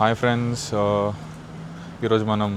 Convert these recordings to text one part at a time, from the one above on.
Hi friends, ఈరోజు మనం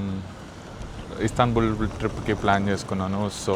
ఇస్తాన్బుల్ ట్రిప్కి ప్లాన్ చేసుకున్నాను. సో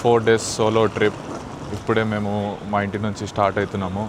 4 days సోలో ట్రిప్. ఇప్పుడే మేము మా ఇంటి నుంచి స్టార్ట్ అవుతున్నాము.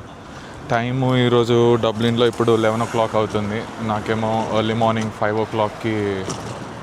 టైము ఈరోజు డబ్లిన్లో ఇప్పుడు 11 o'clock అవుతుంది. నాకేమో ఎర్లీ మార్నింగ్ 5 o'clockకి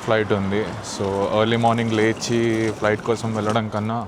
ఫ్లైట్ ఉంది. సో ఎర్లీ మార్నింగ్ లేచి ఫ్లైట్ కోసం వెళ్ళడం కన్నా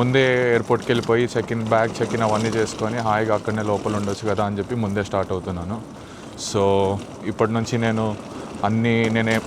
ముందే ఎయిర్పోర్ట్కి వెళ్ళిపోయి చెక్ ఇన్ అవన్నీ చేసుకొని హాయిగా అక్కడనే లోపల ఉండొచ్చు కదా అని చెప్పి ముందే స్టార్ట్ అవుతున్నాను. సో ఇప్పటి నుంచి నేను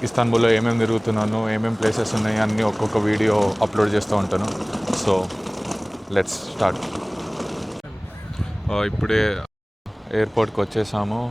ఇస్తాన్బుల్లో ఏమేమి తిరుగుతున్నాను, ఏమేమి ప్లేసెస్ ఉన్నాయి అన్నీ ఒక్కొక్క వీడియో అప్లోడ్ చేస్తూ ఉంటాను. So let's start. ఇప్పుడే ఎయిర్పోర్ట్కి వచ్చేసాము,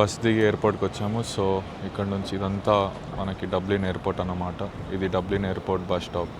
బస్ దిగి ఎయిర్పోర్ట్కి వచ్చాము. సో ఇక్కడ నుంచి ఇదంతా మనకి డబ్లిన్ ఎయిర్పోర్ట్ అన్నమాట. ఇది Dublin airport bus stop.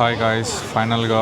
Hi guys, ఫైనల్గా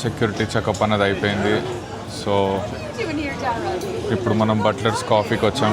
సెక్యూరిటీ చెకప్ అనేది అయిపోయింది. సో ఇప్పుడు మనం బట్లర్స్ కాఫీకి వచ్చాం,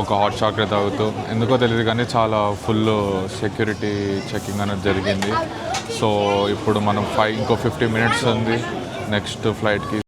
ఒక హాట్ చాక్లెట్ తాగుతూ. ఎందుకో తెలియదు కానీ చాలా ఫుల్ సెక్యూరిటీ చెకింగ్ అనేది జరిగింది. సో ఇప్పుడు మనం ఇంకో 50 minutes ఉంది నెక్స్ట్ ఫ్లైట్కి.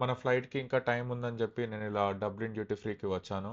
మన ఫ్లైట్కి ఇంకా టైం ఉందని చెప్పి నేను ఇలా డబ్లిన్ డ్యూటీ ఫ్రీకి వచ్చాను.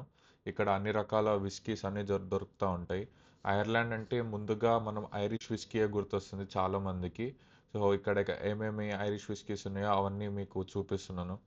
ఇక్కడ అన్ని రకాల విస్కీస్ అన్నీ దొరుకుతూ ఉంటాయి. ఐర్లాండ్ అంటే ముందుగా మనం ఐరిష్ విస్కీయే గుర్తొస్తుంది చాలామందికి. సో ఇక్కడ ఏమేమి ఐరిష్ విస్కీస్ ఉన్నాయో అవన్నీ మీకు చూపిస్తున్నాను.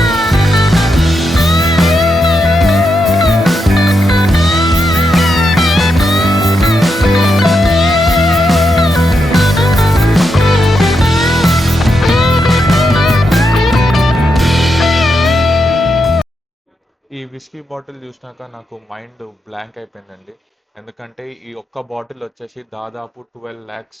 ఈ విస్కీ బాటిల్ చూసినాక నాకు మైండ్ బ్లాంక్ అయిపోయిందండి. ఎందుకంటే ఈ ఒక్క బాటిల్ వచ్చేసి దాదాపు 12 lakhs.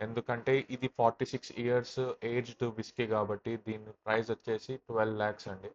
ఎందుకంటే ఇది 46 years ఏజ్డ్ విస్కీ కాబట్టి దీని ప్రైస్ వచ్చేసి 12 lakhs అండి.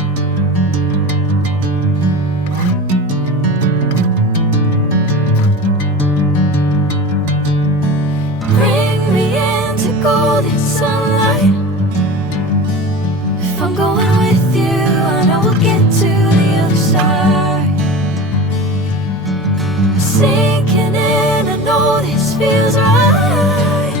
feels right.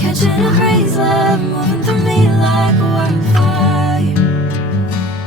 Catching a breeze, love moving through me like a wildfire,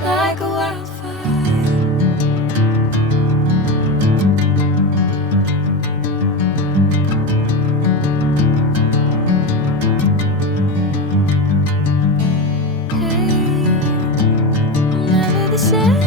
like a wildfire. Hey, I'm never the same.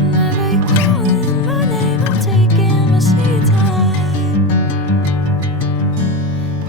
Whenever you're calling my name, I'm taking my sweet time.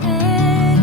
Hey,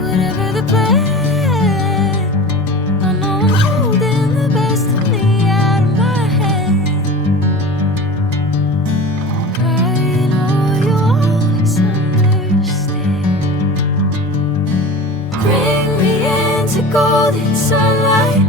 whatever the plan, I know I'm holding the best of me out of my hand. I know you always understand. Bring me into golden sunlight.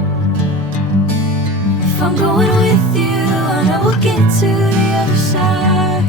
If I'm going with you, I know we'll get to the other side.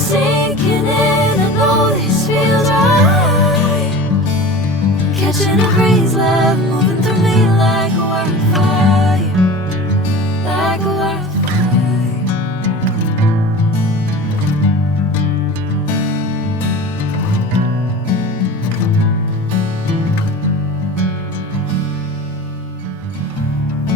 Sinking in, I know this feels right. Catching a breeze, love moving through me like a wildfire, like a wildfire.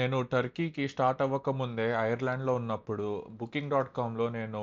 నేను టర్కీకి స్టార్ట్ అవ్వకముందే ఐర్లాండ్లో ఉన్నప్పుడు booking.comలో నేను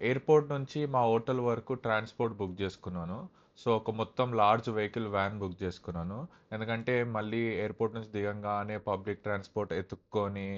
ఎయిర్పోర్ట్ నుంచి మా హోటల్ వరకు ట్రాన్స్పోర్ట్ బుక్ చేసుకున్నాను. సో ఒక మొత్తం లార్జ్ వెహికల్ వ్యాన్ బుక్ చేసుకున్నాను. ఎందుకంటే మళ్ళీ ఎయిర్పోర్ట్ నుంచి దిగంగానే పబ్లిక్ ట్రాన్స్పోర్ట్ ఎతుక్కొని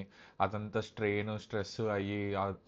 అదంతా స్ట్రెస్ అయ్యి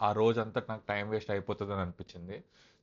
ఆ రోజంతా నాకు టైం వేస్ట్ అయిపోతుందని అనిపించింది.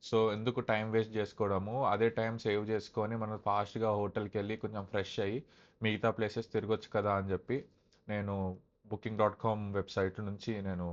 సో ఎందుకు టైం వేస్ట్ చేసుకోవడము, అదే టైం సేవ్ చేసుకొని మనం ఫాస్ట్గా హోటల్కి వెళ్ళి కొంచెం ఫ్రెష్ అయ్యి మిగతా ప్లేసెస్ తిరగొచ్చు కదా అని చెప్పి నేను booking.com వెబ్సైట్ నుంచి నేను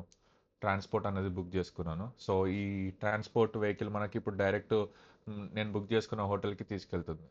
ట్రాన్స్పోర్ట్ అనేది బుక్ చేసుకున్నాను. సో ఈ ట్రాన్స్పోర్ట్ వెహికల్ మనకి ఇప్పుడు డైరెక్ట్ నేను బుక్ చేసుకున్న హోటల్కి తీసుకెళ్తుంది.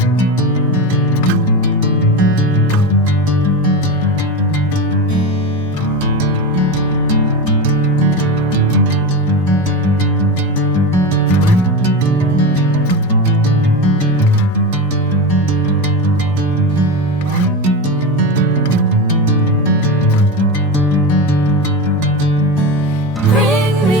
Bring me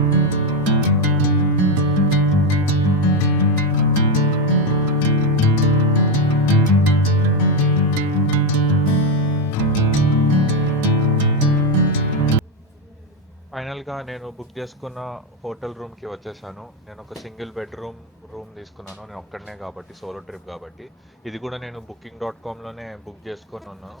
ఫైనల్గా నేను బుక్ చేసుకున్న హోటల్ రూమ్కి వచ్చేసాను. నేను ఒక సింగిల్ బెడ్రూమ్ రూమ్ తీసుకున్నాను. నేను ఒక్కడనే కాబట్టి, సోలో ట్రిప్ కాబట్టి. ఇది కూడా నేను booking.comలోనే బుక్ చేసుకొని ఉన్నాను.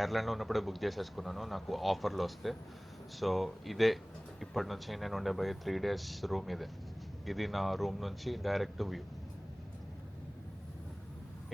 ఐర్లాండ్లో ఉన్నప్పుడే బుక్ చేసేసుకున్నాను నాకు ఆఫర్లు వస్తే. సో ఇదే ఇప్పటి నుంచి నేను ఉండబోయే 3 days రూమ్ ఇదే. ఇది నా రూమ్ నుంచి డైరెక్ట్ వ్యూ.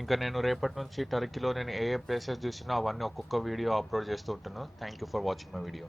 ఇంకా నేను రేపటి నుంచి టర్కీలో నేను ఏ ప్లేసెస్ చూసినా అవన్నీ ఒక్కొక్క వీడియో అప్లోడ్ చేస్తూ ఉంటాను. Thank you for watching my video.